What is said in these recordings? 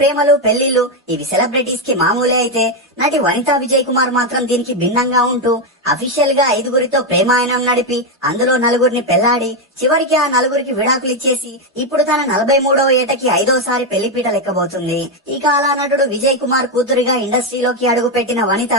ప్రేమలు పెళ్లిళ్లు ఇవి సెలబ్రిటీస్ కి మామూలే అయితే నటి వనితా విజయ్ కుమార్ మాత్రం దీనికి భిన్నంగా ఉంటూ అఫీషియల్ గా 5గురితో ప్రేమాయణం నడిపి అందులో 4గురిని పెళ్లాడి చివరికి ఆ 4గురికి విడాకులు ఇచ్చేసి ఇప్పుడు తన 43వ ఏటకి 5వసారి పెళ్లిపీట లెక్కబోతుంది. ఇక అలా నటుడు విజయ్ కుమార్ కూతురిగా ఇండస్ట్రీలోకి అడుగు పెట్టిన వనిత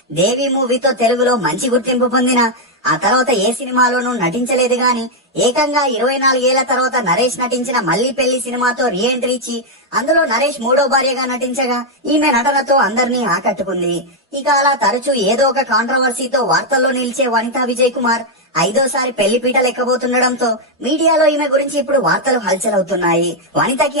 దేవి మూవీతో తెలుగులో మంచి గుర్తింపు పొందిన ఆ తర్వాత ఏ సినిమాలోనూ నటించలేదు గాని ఏకంగా 24 ఏళ్ల తర్వాత నరేష్ నటించిన మళ్లీ పెళ్లి సినిమాతో రీ ఎంట్రీ ఇచ్చి అందులో నరేష్ 3వ భార్యగా నటించగా ఈమె నటనతో అందరినీ ఆకట్టుకుంది. ఇక అలా తరచూ ఏదో ఒక కాంట్రవర్సీతో వార్తల్లో నిలిచే వనితా విజయ్ కుమార్ 5వసారి పెళ్లిపీట లెక్కబోతుండడంతో మీడియాలో ఈమె గురించి ఇప్పుడు వార్తలు హల్చల్ అవుతున్నాయి. వనితకి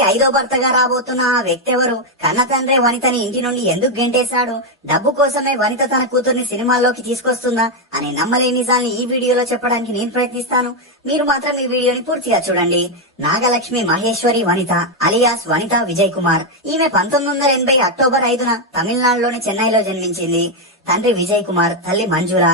5వ భర్తగా రాబోతున్న ఆ వ్యక్తి ఎవరు, కన్న తండ్రే వనితని ఇంటి నుండి ఎందుకు గెంటేశాడు, డబ్బు కోసమే వనిత తన కూతుర్ని సినిమాల్లోకి తీసుకొస్తుందా అనే నమ్మలేని నిజాన్ని ఈ వీడియోలో చెప్పడానికి నేను ప్రయత్నిస్తాను. మీరు మాత్రం ఈ వీడియోని పూర్తిగా చూడండి. నాగలక్ష్మి మహేశ్వరి వనిత అలియాస్ వనితా విజయ్ కుమార్. ఈమె 1980 అక్టోబర్ 5న తమిళనాడులోని చెన్నైలో జన్మించింది. తండ్రి విజయ్ కుమార్, తల్లి మంజుల.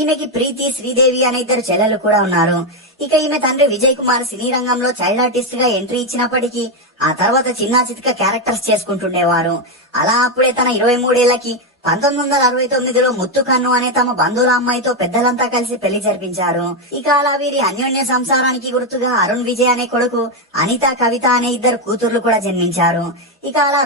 ఈమెకి ప్రీతి, శ్రీదేవి అనే 2 చెల్లెలు కూడా ఉన్నారు. ఇక ఈమె తండ్రి విజయ్ కుమార్ సినీ రంగంలో చైల్డ్ ఆర్టిస్ట్ గా ఎంట్రీ ఇచ్చినప్పటికీ ఆ తర్వాత చిన్నా చితక క్యారెక్టర్స్ చేసుకుంటుండేవారు. అలా అప్పుడే తన 23 ఏళ్లకి 1969లో ముత్తుకన్ను అనే తమ బంధువుల అమ్మాయితో పెద్దలంతా కలిసి పెళ్లి జరిపించారు. ఇక అలా వీరి అన్యోన్య సంసారానికి గుర్తుగా అరుణ్ విజయ్ అనే కొడుకు, అనిత, కవిత అనే 2 కూతుర్లు కూడా జన్మించారు. ఇక అలా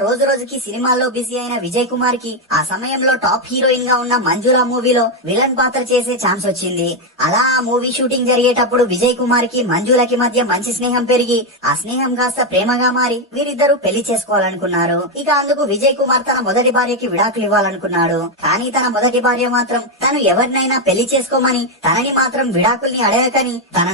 రోజు రోజుకి సినిమాల్లో బిజీ అయిన విజయ్ కుమార్ కి ఆ సమయంలో టాప్ హీరోయిన్ గా ఉన్న మంజుల మూవీలో విలన్ పాత్ర చేసే ఛాన్స్ వచ్చింది. అలా ఆ మూవీ షూటింగ్ జరిగేటప్పుడు విజయ్ కుమార్ కి మంజులకి మధ్య మంచి స్నేహం పెరిగి ఆ స్నేహం కాస్త ప్రేమగా మారి వీరిద్దరూ పెళ్లి చేసుకోవాలనుకున్నారు. ఇక అందుకు విజయ్ కుమార్ తన మొదటి భార్యకి విడాకులు ఇవ్వాలనుకున్నాడు. కానీ తన మొదటి భార్య మాత్రం తను ఎవరినైనా పెళ్లి చేసుకోమని, తనని మాత్రం విడాకుల్ని అడగకని, తన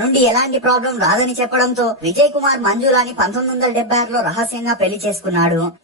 నుండి ఎలాంటి ప్రాబ్లం రాదని చెప్పడంతో విజయ్ కుమార్ మంజులాని 1976లో రహస్యంగా పెళ్లి చేసుకున్నాడు.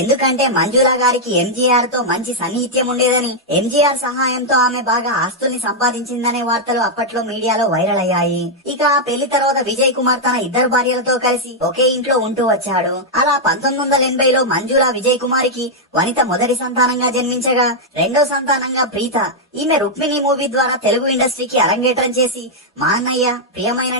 ఎందుకంటే మంజులా గారికి ఎంజీఆర్ తో మంచి సన్నిహిత్యం ఉండేదని, ఎంజీఆర్ సహాయంతో ఆమె బాగా ఆస్తుల్ని సంపాదించిందనే వార్తలు అప్పట్లో మీడియాలో వైరల్ అయ్యాయి. ఇక ఆ పెళ్లి తర్వాత విజయ్ కుమార్ తన 2 భార్యలతో కలిసి ఒకే ఇంట్లో ఉంటూ వచ్చాడు. అలా 1980లో మంజులా విజయ్ కుమార్ కి వనిత మొదటి సంతానంగా జన్మించగా రెండో సంతానంగా ప్రీత. ఈమె రుక్మిణి మూవీ ద్వారా తెలుగు ఇండస్ట్రీకి అరంగేట్రం చేసి మా అన్నయ్య, ప్రియమైన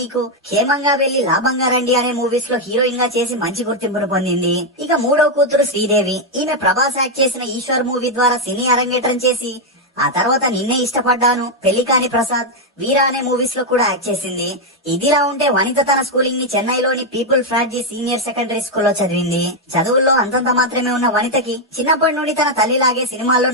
నీకు, క్షేమంగా వెళ్లి లాభంగా రండి అనే మూవీస్ లో హీరోయిన్ గా చేసి మంచి గుర్తింపును పొందింది. ఇక 3వ కూతురు శ్రీదేవి. ఈమె ప్రభాస్ యాక్ట్ చేసిన ఈశ్వర్ మూవీ ద్వారా సినీ అరంగేట్రం చేసి ఆ తర్వాత నిన్నే ఇష్టపడ్డాను, పెళ్లికాని ప్రసాద్, వీరా అనే మూవీస్ లో కూడా యాక్ట్ చేసింది. ఇదిలా ఉంటే వనిత తన స్కూలింగ్ ని చెన్నైలోని పీపుల్ ఫ్రాడ్జీ సీనియర్ సెకండరీ స్కూల్లో చదివింది. చదువుల్లో అంతంత మాత్రమే ఉన్న వనితకి చిన్నప్పటి నుండి తన తల్లిలాగే సినిమాల్లో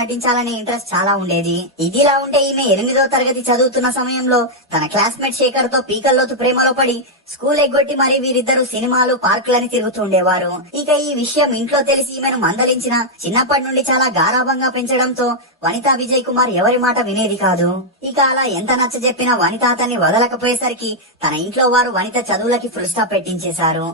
నటించాలనే ఇంట్రెస్ట్ చాలా ఉండేది. ఇదిలా ఉంటే ఈమె 8వ తరగతి చదువుతున్న సమయంలో తన క్లాస్మేట్ శేఖర్ తో పీకల్లోతు ప్రేమలో పడి స్కూల్ ఎగ్గొట్టి మరి వీరిద్దరూ సినిమాలు, పార్కులని తిరుగుతుండేవారు. ఇక ఈ విషయం ఇంట్లో తెలిసి ఈమెను మందలించిన చిన్నప్పటి నుండి చాలా గారాభంగా పెంచడంతో వనితా విజయ్ కుమార్ ఎవరి మాట వినేది కాదు. ఇక అలా ఎంత నచ్చ చెప్పిన వనిత అతన్ని వదలకపోయేసరికి తన ఇంట్లో వారు వనిత చదువులకి ఫుల్ స్టాప్ పెట్టించేశారు.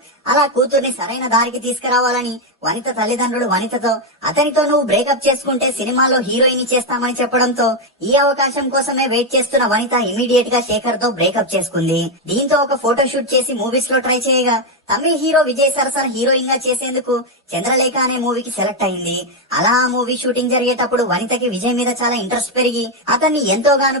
అలా కూతుర్ని సరైన దారికి తీసుకురావాలని వనిత తల్లిదండ్రులు వనితతో అతనితో నువ్వు బ్రేకప్ చేసుకుంటే సినిమాలో హీరోయిన్ చేస్తామని చెప్పడంతో ఈ అవకాశం కోసమే వెయిట్ చేస్తున్న వనిత ఇమీడియట్ గా శేఖర్ తో బ్రేకప్ చేసుకుంది. దీంతో ఒక ఫోటో షూట్ చేసి మూవీస్ లో ట్రై చేయగా తమిళ హీరో విజయ్ సరసన హీరోయిన్ గా చేసేందుకు చంద్రలేఖ అనే మూవీకి సెలెక్ట్ అయింది. అలా ఆ మూవీ షూటింగ్ జరిగేటప్పుడు వనితకి విజయ్ మీద చాలా ఇంట్రెస్ట్ పెరిగి అతన్ని ఎంతోగానో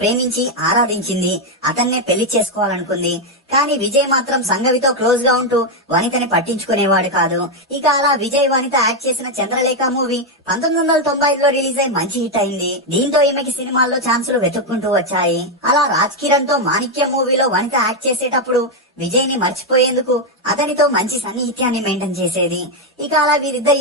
ప్రేమించి ఆరాధించింది. అతన్నే పెళ్లి చేసుకోవాలనుకుంది. కానీ విజయ్ మాత్రం సంగవితో క్లోజ్ గా ఉంటూ వనితని పట్టించుకునేవాడు కాదు. ఇక అలా విజయ్ వనిత యాక్ట్ చేసిన చంద్రలేఖ మూవీ 1995లో రిలీజ్ అయి మంచి హిట్ అయింది. దీంతో ఈమెకి సినిమాల్లో ఛాన్సులు వెతుక్కుంటూ వచ్చాయి. అలా రాజ్ కిరణ్ తో మాణిక్యం మూవీలో వనిత యాక్ట్ చేసేటప్పుడు విజయ్ ని మర్చిపోయేందుకు అతనితో మంచి సన్నిహిత్యాన్ని మెయింటైన్ చేసేది. ఇక అలా వీరిద్దరి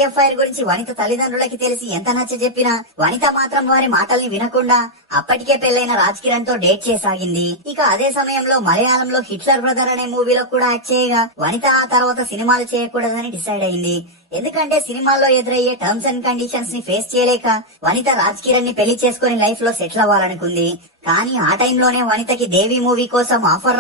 ఎఫ్ఐఆర్ గురించి వనిత తల్లిదండ్రులకి తెలిసి ఎంత నచ్చ చెప్పినా వనిత మాత్రం వారి మాటల్ని వినకుండా అప్పటికే పెళ్లైన రాజ్ కిరణ్ తో డేట్ చేసాగింది. ఇక అదే సమయంలో మలయాళంలో హిట్లర్ బ్రదర్ అనే మూవీలో కూడా యాక్ట్ చేయగా వనిత ఆ తర్వాత సినిమాలు చేయకూడదని డిసైడ్ అయింది. ఎందుకంటే సినిమాల్లో ఎదురయ్యే టర్మ్స్ అండ్ కండిషన్స్ ని ఫేస్ చేయలేక వనిత రాజ్ కిరణ్ ని పెళ్లి చేసుకుని లైఫ్ లో సెటిల్ అవ్వాలనుకుంది. కానీ ఆ టైంలోనే వనితకి దేవి మూవీ కోసం ఆఫర్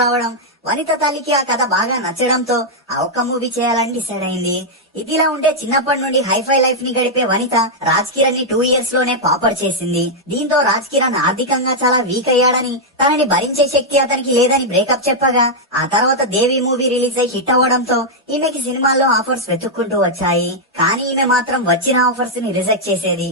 రావడం, వనిత తల్లికి ఆ కథ బాగా నచ్చడంతో ఆ ఒక్క మూవీ చేయాలని డిసైడ్ అయింది. ఇదిలా ఉంటే చిన్నప్పటి నుండి హైఫై లైఫ్ ని గడిపే వనిత రాజ్ కిరణ్ ని 2 ఇయర్స్ లోనే పాపర్ చేసింది. దీంతో రాజ్ కిరణ్ ఆర్థికంగా చాలా వీక్ అయ్యాడని, తనని భరించే శక్తి అతనికి లేదని బ్రేకప్ చెప్పగా ఆ తర్వాత దేవి మూవీ రిలీజ్ అయి హిట్ అవ్వడంతో ఈమెకి సినిమాల్లో ఆఫర్స్ వెతుక్కుంటూ వచ్చాయి. కానీ ఈమె మాత్రం వచ్చిన ఆఫర్స్ ని రిజెక్ట్ చేసేది.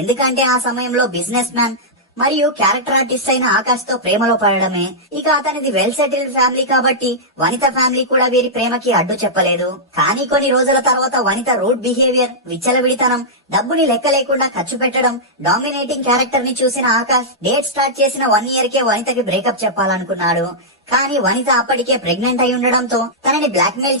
ఎందుకంటే ఆ సమయంలో బిజినెస్ మ్యాన్ మరియు క్యారెక్టర్ ఆర్టిస్ట్ అయిన ఆకాష్ తో ప్రేమలో పడడమే. ఇక అతనిది వెల్ సెటిల్డ్ ఫ్యామిలీ కాబట్టి వనిత ఫ్యామిలీ కూడా వీరి ప్రేమకి అడ్డు చెప్పలేదు. కానీ కొన్ని రోజుల తర్వాత వనిత రూడ్ బిహేవియర్, విచ్చలవిడితనం, డబ్బుని లెక్క లేకుండా ఖర్చు పెట్టడం, డామినేటింగ్ క్యారెక్టర్ ని చూసిన ఆకాష్ డేట్ స్టార్ట్ చేసిన 1 year కే వనితకి బ్రేకప్ చెప్పాలనుకున్నాడు. కానీ వనిత అప్పటికే ప్రెగ్నెంట్ అయి ఉండడంతో తనని బ్లాక్ మెయిల్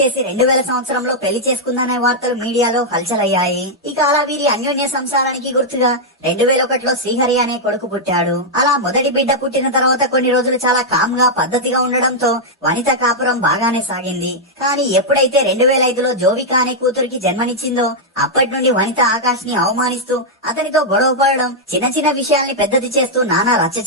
చేసి 2000 సంవత్సరంలో పెళ్లి చేసుకుందనే వార్తలు మీడియాలో హల్చలయ్యాయి. ఇక అలా వీరి అన్యోన్య సంసారానికి గుర్తుగా 2001లో శ్రీహరి అనే కొడుకు పుట్టాడు. అలా మొదటి బిడ్డ పుట్టిన తర్వాత కొన్ని రోజులు చాలా కామ్ గా పద్ధతిగా ఉండడంతో వనిత కాపురం బాగానే సాగింది. కానీ ఎప్పుడైతే 2005లో జోవిక అనే కూతురికి జన్మనిచ్చిందో అప్పటి నుండి వనిత ఆకాష్ ని అవమానిస్తూ అతనితో గొడవ పడడం, చిన్న చిన్న విషయాల్ని పెద్దది చేస్తూ నానా రచ్చ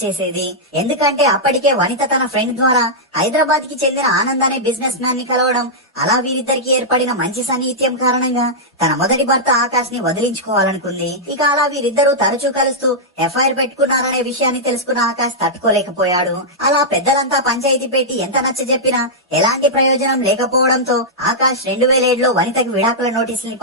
చేసేది. ఎందుకంటే అప్పటికే వనిత తన ఫ్రెండ్ ద్వారా హైదరాబాద్ కి చెందిన ఆనంద్ అనే బిజినెస్ మ్యాన్ ని కలవడం, అలా వీరిద్దరికి ఏర్పడిన మంచి సన్నిహిత్యం కారణంగా తన మొదటి భర్త ఆకాష్ ని వదిలించుకోవాలనుకుంది. ఇక అలా వీరిద్దరూ తరచూ కలుస్తూ ఎఫ్ఐఆర్ పెట్టుకున్నారనే విషయాన్ని తెలుసుకున్న ఆకాష్ తట్టుకోలేకపోయాడు. అలా పెద్దలంతా పంచాయతీ పెట్టి ఎంత నచ్చ చెప్పినా ఎలాంటి ప్రయోజనం లేకపోవడంతో ఆకాష్ 2007లో వనితకి విడాకుల నోటీసుల్ని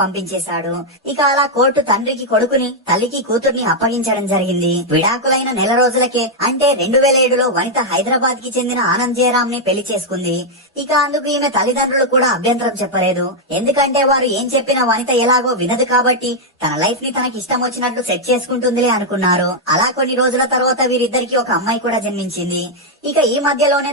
పంపించేశాడు. ఇక అలా కోర్టు తండ్రికి కొడుకుని, తల్లికి కూతుర్ని అప్పగించడం జరిగింది. విడాకులైన నెల రోజులకే అంటే 2007లో వనిత హైదరాబాద్ కి చెందిన ఆనంద్ జయరామ్ ని పెళ్లి చేసుకుంది. ఇక అందుకు ఈమె తల్లిదండ్రులు కూడా అభ్యంతరం చెప్పలేదు. ఎందుకంటే వారు ఏం చెప్పినా వనిత ఎలాగో వినదు కాబట్టి తన లైఫ్ ని తనకి ఇష్టం వచ్చినట్లు సెట్ చేసుకుంటుందిలే అనుకున్నారు. అలా కొన్ని రోజుల తర్వాత వీరిద్దరికి ఒక అమ్మాయి కూడా జన్మించింది. ఇక ఈ మధ్యలోనే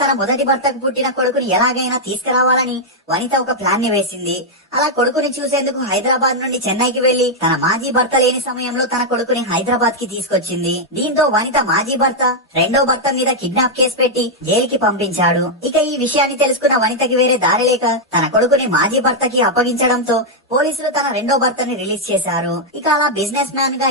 తన మొదటి భర్తకు పుట్టిన కొడుకుని ఎలాగైనా తీసుకురావాలని వనిత ఒక ప్లాన్ ని వేసింది. అలా కొడుకుని చూసేందుకు హైదరాబాద్ నుండి చెన్నైకి వెళ్లి తన మాజీ భర్త లేని సమయంలో తన కొడుకుని హైదరాబాద్ కి తీసుకొచ్చింది. దీంతో వనిత మాజీ భర్త రెండో భర్త మీద కిడ్నాప్ కేసు పెట్టి జైలుకి పంపించాడు. ఇక ఈ విషయాన్ని తెలుసుకున్న వనితకి వేరే దారి లేక తన కొడుకుని మాజీ భర్తకి అప్పగించడంతో పోలీసులు తన రెండో భర్తని రిలీజ్ చేశారు. ఇక అలా బిజినెస్ మ్యాన్ గా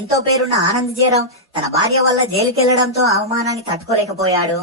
ఎంతో పేరున్న ఆనంద్ జయరామ్ తన భార్య వల్ల జైలుకెళ్లడంతో అవమానాన్ని తట్టుకోలేకపోయాడు.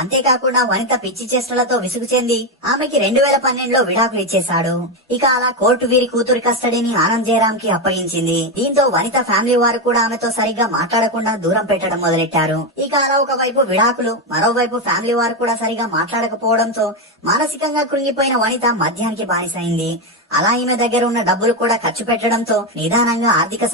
అంతేకాకుండా వనిత పిచ్చి చేష్టలతో విసుగు చెంది ఆమెకి 2012లో విడాకులు ఇచ్చేశాడు. ఇక అలా కోర్టు వీరి కూతురి కస్టడీని ఆనంద్ జయరామ్ కి అప్పగించింది. దీంతో వనిత ఫ్యామిలీ వారు కూడా ఆమెతో సరిగ్గా మాట్లాడకుండా దూరం పెట్టడం మొదలెట్టారు. ఇక అలా ఒకవైపు విడాకులు, మరోవైపు ఫ్యామిలీ వారు కూడా సరిగా మాట్లాడకపోవడంతో మానసికంగా కృంగిపోయిన వనిత మద్యానికి బానిసైంది. అలా ఈమె దగ్గర ఉన్న డబ్బులు కూడా ఖర్చు పెట్టడంతో నిదానంగా ఆర్థిక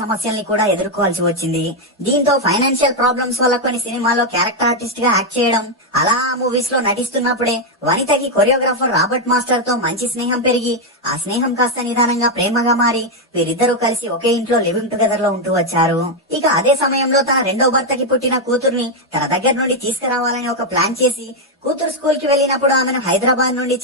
సమస్యల్ని కూడా ఎదుర్కోవాల్సి వచ్చింది. దీంతో ఫైనాన్షియల్ ప్రాబ్లమ్స్ వల్ల కొన్ని సినిమాల్లో క్యారెక్టర్ ఆర్టిస్ట్ గా యాక్ట్ చేయడం, అలా ఆ మూవీస్ లో నటిస్తున్నప్పుడే వనితకి కొరియోగ్రాఫర్ రాబర్ట్ మాస్టర్ తో మంచి స్నేహం పెరిగి ఆ స్నేహం కాస్త నిదానంగా ప్రేమగా మారి వీరిద్దరూ కలిసి ఒకే ఇంట్లో లివింగ్ టుగెదర్ లో ఉంటూ వచ్చారు. ఇక అదే సమయంలో తన రెండో భర్తకి పుట్టిన కూతుర్ని తన దగ్గర నుండి తీసుకురావాలని ఒక ప్లాన్ చేసి కూతురు స్కూల్ కి వెళ్లినప్పుడు ఆమెను హైదరాబాద్ నుండి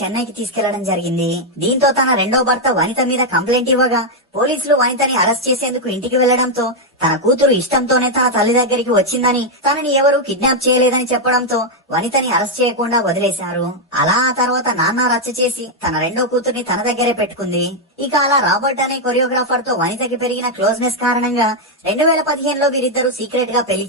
చెన్నైకి తీసుకెళ్లడం జరిగింది. దీంతో తన రెండో భర్త వనిత మీద కంప్లైంట్ ఇవ్వగా పోలీసులు వనితని అరెస్ట్ చేసేందుకు ఇంటికి వెళ్లడంతో తన కూతురు ఇష్టంతోనే తన తల్లి దగ్గరికి వచ్చిందని, తనని ఎవరూ కిడ్నాప్ చేయలేదని చెప్పడంతో వనితని అరెస్ట్ చేయకుండా వదిలేశారు. అలా ఆ తర్వాత నాన్న రచ్చ చేసి తన రెండో కూతుర్ని తన దగ్గరే పెట్టుకుంది. ఇక అలా రాబర్ట్ అనే కొరియోగ్రాఫర్ తో వనితకి పెరిగిన క్లోజ్నెస్ కారణంగా 2015లో వీరిద్దరూ సీక్రెట్ గా పెళ్లి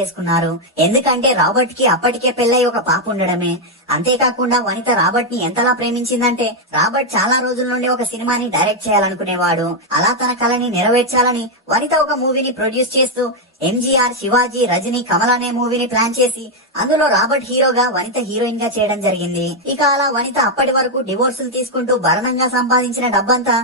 చేసుకున్నారు. ఎందుకంటే రాబర్ట్ కి అప్పటికే పెళ్లై ఒక పాప ఉండడమే. అంతేకాకుండా వనిత రాబర్ట్ ని ఎంతలా ప్రేమించిందంటే రాబర్ట్ చాలా రోజుల నుండి ఒక సినిమాని డైరెక్ట్ చేయాలనుకునేవాడు. అలా తన కళని నెరవేర్చాలని వనిత ఒక మూవీని ప్రొడ్యూస్ చేస్తూ ఎంజీఆర్, శివాజీ, రజనీ, కమల్ అనే మూవీని ప్లాన్ చేసి అందులో రాబర్ట్ హీరోగా వనిత హీరోయిన్ గా చేయడం జరిగింది. ఇక అలా వనిత అప్పటి వరకు డివోర్సులు తీసుకుంటూ భరణంగా సంపాదించిన డబ్బంతా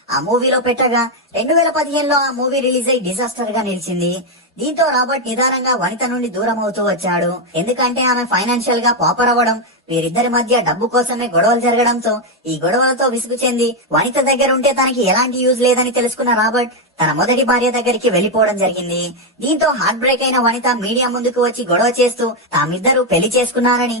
ఆ మూవీలో పెట్టగా 2015లో ఆ మూవీ రిలీజ్ అయి డిజాస్టర్ గా నిలిచింది. దీంతో రాబర్ట్ నిదానంగా వనిత నుండి దూరం అవుతూ వచ్చాడు. ఎందుకంటే ఆమె ఫైనాన్షియల్ గా పాపర్ అవ్వడం, వీరిద్దరి మధ్య డబ్బు కోసమే గొడవలు జరగడంతో ఈ గొడవలతో విసుగు చెంది వనిత దగ్గర ఉంటే తనకి ఎలాంటి యూజ్ లేదని తెలుసుకున్న రాబర్ట్ తన మొదటి భార్య దగ్గరికి వెళ్లిపోవడం జరిగింది. దీంతో హార్ట్ బ్రేక్ అయిన వనిత మీడియా ముందుకు వచ్చి గొడవ చేస్తూ తామిద్దరూ పెళ్లి చేసుకున్నారని,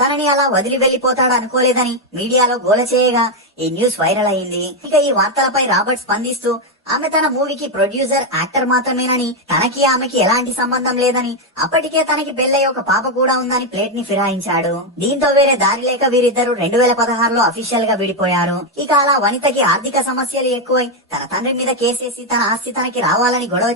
తనని అలా వదిలి వెళ్లిపోతాడు అనుకోలేదని మీడియాలో గోల చేయగా ఈ న్యూస్ వైరల్ అయింది. ఇక ఈ వార్తలపై రాబర్ట్ స్పందిస్తూ ఆమె తన మూవీకి ప్రొడ్యూసర్, యాక్టర్ మాత్రమేనని, తనకి ఆమెకి ఎలాంటి సంబంధం లేదని, అప్పటికే తనకి పెళ్లై ఒక పాప కూడా ఉందని ప్లేట్ ని ఫిరాయించాడు. దీంతో వేరే దారి లేక వీరిద్దరూ 2016లో అఫీషియల్ గా విడిపోయారు. ఇక అలా వనితకి ఆర్థిక సమస్యలు ఎక్కువై తన తండ్రి మీద కేసేసి తన ఆస్తి తనకి రావాలని గొడవ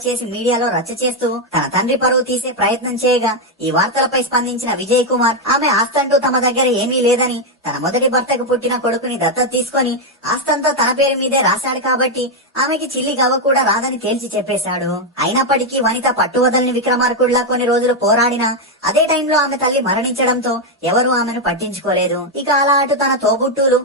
చేసి మీడియాలో రచ్చ చేస్తూ తన తండ్రి పరువు తీసే ప్రయత్నం చేయగా ఈ వార్తలపై స్పందించిన విజయ్ కుమార్ ఆమె ఆస్తంటూ తమ దగ్గర ఏమీ లేదని, తన మొదటి భర్తకు పుట్టిన కొడుకుని దత్తత తీసుకొని ఆస్తంతా తన పేరు మీదే రాశాడు కాబట్టి ఆమెకి చిల్లి గవ్వ కూడా రాదని తేల్చి చెప్పేశాడు. అయినప్పటికీ వనిత పట్టువదలని విక్రమార్కుడిలా కొన్ని రోజులు పోరాడినా అదే టైంలో ఆమె తల్లి మరణించడంతో ఎవరూ ఆమెను పట్టించుకోలేదు. ఇక అలా అటు తన తోబుట్టులు,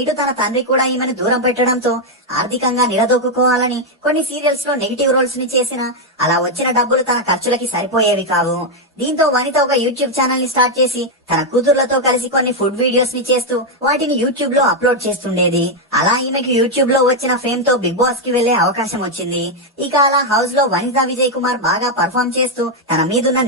ఇటు తన తండ్రి కూడా ఈమెను దూరం పెట్టడంతో ఆర్థికంగా నిలదొక్కుకోవాలని కొన్ని సీరియల్స్ లో నెగిటివ్ రోల్స్ ని చేసిన అలా వచ్చిన డబ్బులు తన ఖర్చులకి సరిపోయేవి కావు. దీంతో వనిత ఒక యూట్యూబ్ ఛానల్ ని స్టార్ట్ చేసి తన కూతుర్లతో కలిసి కొన్ని ఫుడ్ వీడియోస్ ని చేస్తూ వాటిని యూట్యూబ్ లో అప్లోడ్ చేస్తుండేది. అలా ఈమెకి యూట్యూబ్ లో వచ్చిన ఫేమ్ తో బిగ్ బాస్ కి వెళ్లే అవకాశం వచ్చింది. ఇక అలా హౌస్ లో వనిత విజయ్ కుమార్ బాగా పర్ఫామ్ చేస్తూ తన మీదున్న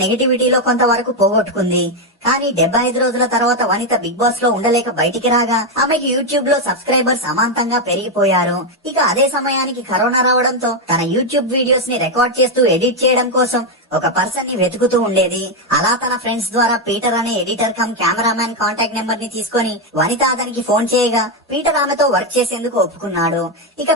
నెగటివిటీలో కొంతవరకు పోగొట్టుకుంది. కానీ 75 రోజుల తర్వాత వనిత బిగ్ బాస్ లో ఉండలేక బయటికి రాగా ఆమెకి యూట్యూబ్ లో సబ్స్క్రైబర్స్ అమాంతంగా పెరిగిపోయారు. ఇక అదే సమయానికి కరోనా రావడంతో తన యూట్యూబ్ వీడియోస్ ని రికార్డ్ చేస్తూ ఎడిట్ చేయడం కోసం ఒక పర్సన్ ని వెతుకుతూ ఉండేది. అలా తన ఫ్రెండ్స్ ద్వారా పీటర్ అనే editor come cameraman contact number ని తీసుకొని వనిత అతనికి ఫోన్ చేయగా పీటర్ ఆమెతో వర్క్ చేసేందుకు ఒప్పుకున్నాడు. ఇక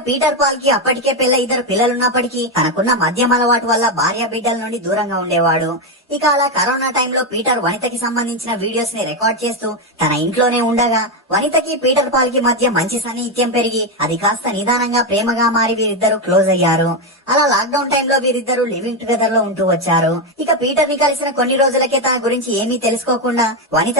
పీటర్ పాల్ కి అప్పటికే పెళ్ళ 2 పిల్లలున్నప్పటికీ తనకున్న మద్యం అలవాటు వల్ల భార్య బిడ్డల నుండి దూరంగా ఉండేవాడు. ఇక అలా కరోనా టైంలో పీటర్ వనితకి సంబంధించిన వీడియోస్ ని రికార్డ్ చేస్తూ తన ఇంట్లోనే ఉండగా వనితకి పీటర్ పాల్ కి మధ్య మంచి సన్నిహిత్యం పెరిగి అది కాస్త నిదానంగా ప్రేమగా మారి వీరిద్దరూ క్లోజ్ అయ్యారు. అలా లాక్డౌన్ టైంలో వీరిద్దరూ లివింగ్ టుగెదర్ లో ఉంటూ వచ్చారు. ఇక పీటర్ ని కలిసిన కొన్ని రోజులకే తన గురించి ఏమీ తెలుసుకోకుండా వనిత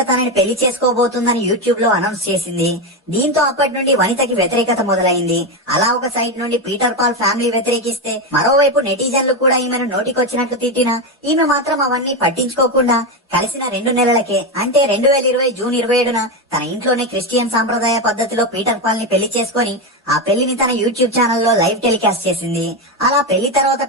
తనని పెళ్లి చేసుకోబోతుందని యూట్యూబ్ లో అనౌన్స్ చేసింది. దీంతో అప్పటి నుండి వనితకి వ్యతిరేకత మొదలైంది. అలా ఒక సైట్ నుండి పీటర్ పాల్ ఫ్యామిలీ వ్యతిరేకిస్తే మరోవైపు నెటిజన్లు కూడా ఈమెను నోటికొచ్చినట్లు తిట్టినా ఈమె మాత్రం అవన్నీ పట్టించుకోకుండా కలిసిన 2 నెలలకే అంటే 2020 జూన్ 27న తన ఇంట్లోనే క్రిస్టియన్ సాంప్రదాయ పద్ధతిలో పీటర్ పాల్ ని పెళ్లి చేసుకుని ఆ పెళ్లిని తన యూట్యూబ్ ఛానల్లో లైవ్ టెలికాస్ట్ చేసింది. అలా పెళ్లి తర్వాత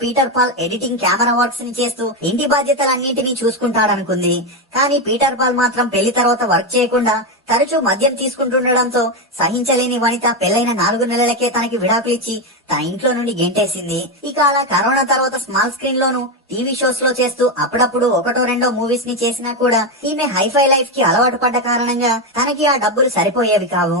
Peter Paul editing camera works ని చేస్తూ ఇంటి బాధ్యతలన్నింటినీ చూసుకుంటాడనుకుంది. కానీ పీటర్ పాల్ మాత్రం పెళ్లి తర్వాత వర్క్ చేయకుండా తరచూ మద్యం తీసుకుంటుండడంతో సహించలేని వనిత పెళ్లైన 4 నెలలకే తనకి విడాకులిచ్చి తన ఇంట్లో నుండి గెంటేసింది. ఇక అలా కరోనా తర్వాత స్మాల్ స్క్రీన్ లోను టీవీ షోస్ లో చేస్తూ అప్పుడప్పుడు 1-2 మూవీస్ ని చేసినా కూడా ఈమె హైఫై లైఫ్ కి అలవాటు పడ్డ కారణంగా తనకి ఆ డబ్బులు సరిపోయేవి కావు.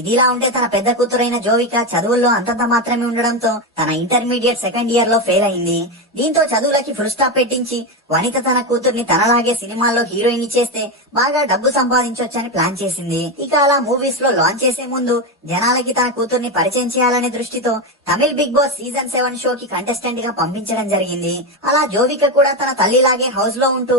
ఇదిలా ఉంటే తన పెద్ద కూతురైన జోవిక చదువుల్లో అంతంత మాత్రమే ఉండడంతో తన ఇంటర్మీడియట్ సెకండ్ ఇయర్ లో ఫెయిల్ అయింది. దీంతో చదువులకి ఫుల్ స్టాప్ పెట్టించి వనిత తన కూతుర్ని తనలాగే సినిమాల్లో హీరోయిన్ చేస్తే బాగా డబ్బు సంపాదించొచ్చని ప్లాన్ చేసింది. ఇక అలా మూవీస్ లో లాంచ్ చేసే ముందు జనాలకి తన కూతుర్ని పరిచయం చేయాలనే దృష్టితో తమిళ్ బిగ్ బాస్ సీజన్ 7 షోకి కంటెస్టెంట్ గా పంపించడం జరిగింది. అలా జోవిక కూడా తన తల్లిలాగే హౌస్ లో ఉంటూ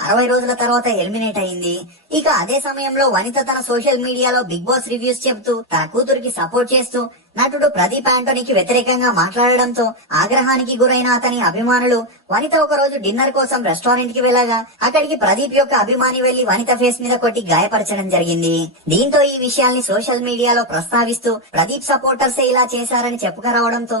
60 రోజుల తర్వాత ఎలిమినేట్ అయింది. ఇక అదే సమయంలో వనిత తన సోషల్ మీడియాలో బిగ్ బాస్ రివ్యూస్ చెబుతూ తన కూతురికి సపోర్ట్ చేస్తూ నటుడు ప్రదీప్ యాంటోనీకి వ్యతిరేకంగా మాట్లాడడంతో ఆగ్రహానికి గురైన అతని అభిమానులు వనిత ఒక రోజు డిన్నర్ కోసం రెస్టారెంట్ కి వెళ్ళగా అక్కడికి ప్రదీప్ యొక్క అభిమాని వెళ్లి వనిత ఫేస్ మీద కొట్టి గాయపరచడం జరిగింది. దీంతో ఈ విషయాల్ని సోషల్ మీడియాలో ప్రస్తావిస్తూ ప్రదీప్ సపోర్టర్సే ఇలా చేశారని చెప్పుకురావడంతో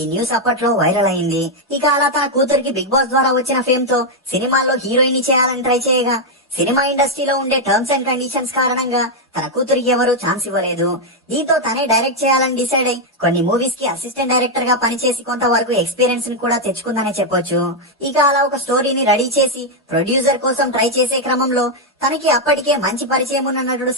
ఈ న్యూస్ అప్పట్లో వైరల్ అయింది. ఇక అలా తన కూతురికి బిగ్ బాస్ ద్వారా వచ్చిన ఫేమ్ తో సినిమాల్లో హీరోయిన్ చేయాలని ట్రై చేయగా సినిమా ఇండస్ట్రీలో ఉండే టర్మ్స్ అండ్ కండిషన్స్ కారణంగా తన కూతురికి ఎవరూ ఛాన్స్ ఇవ్వలేదు. దీంతో తనే డైరెక్ట్ చేయాలని డిసైడ్ అయి కొన్ని మూవీస్ కి అసిస్టెంట్ డైరెక్టర్ గా పనిచేసి కొంతవరకు ఎక్స్పీరియన్స్ ని కూడా తెచ్చుకుందనే చెప్పొచ్చు. ఇక అలా ఒక స్టోరీని రెడీ చేసి ప్రొడ్యూసర్ కోసం ట్రై చేసే క్రమంలో తనకి అప్పటికే మంచి పరిచయం ఉన్న నటుడు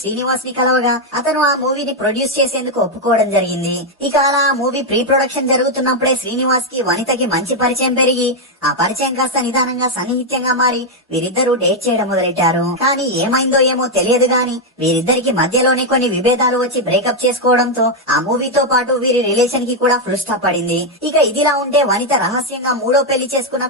శ్రీనివాస్ ని కలవగా అతను ఆ మూవీని ప్రొడ్యూస్ చేసేందుకు ఒప్పుకోవడం జరిగింది. ఇక అలా ఆ మూవీ ప్రీ ప్రొడక్షన్ జరుగుతున్నప్పుడే శ్రీనివాస్ కి వనితకి మంచి పరిచయం పెరిగి ఆ పరిచయం కాస్త నిదానంగా సన్నిహిత్యంగా మారి వీరిద్దరూ డేట్ చేయడం మొదలెట్టారు. కానీ ఏమైందో ఏమో తెలియదు గాని వీరిద్దరికి మధ్యలోనే కొన్ని విభేదాలు వచ్చి బ్రేకప్ చేసుకోవడంతో ఆ మూవీతో పాటు వీరి రిలేషన్ కి కూడా ఫుల్ స్టాప్ పడింది. ఇక ఇదిలా ఉంటే వనిత రహస్యంగా 3వ పెళ్లి చేసుకున్న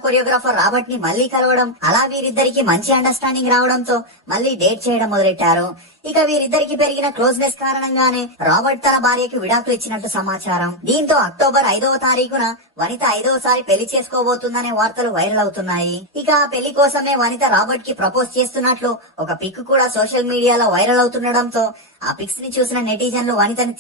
కొరియోగ్రాఫర్ రాబర్ట్ ని మళ్లీ కలవడం, అలా వీరిద్దరికి మంచి అండర్స్టాండింగ్ రావడంతో మళ్లీ డేట్ చేయడం మొదలెట్టారు. ఇక వీరిద్దరికి పెరిగిన క్లోజ్నెస్ కారణంగానే రాబర్ట్ తన భార్యకు విడాకులు ఇచ్చినట్టు సమాచారం. దీంతో అక్టోబర్ 5వ తారీఖున వనిత 5వసారి పెళ్లి చేసుకోబోతుందనే వార్తలు వైరల్ అవుతున్నాయి. ఇక ఆ పెళ్లి కోసమే వనిత రాబర్ట్ కి ప్రపోజ్ చేస్తున్నట్లు ఒక పిక్ కూడా సోషల్ మీడియాలో వైరల్ అవుతుండడంతో ఆ పిక్స్ ని చూసిన నెటిజన్లు వనితని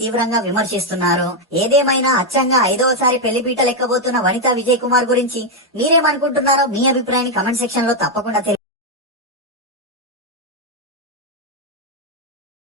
తీవ్రంగా విమర్శిస్తున్నారు. ఏదేమైనా అచ్చంగా 5వసారి పెళ్లిపీట లెక్కబోతున్న వనిత విజయ్ కుమార్ గురించి మీరేమనుకుంటున్నారో మీ అభిప్రాయాన్ని కమెంట్ సెక్షన్ లో తప్పకుండా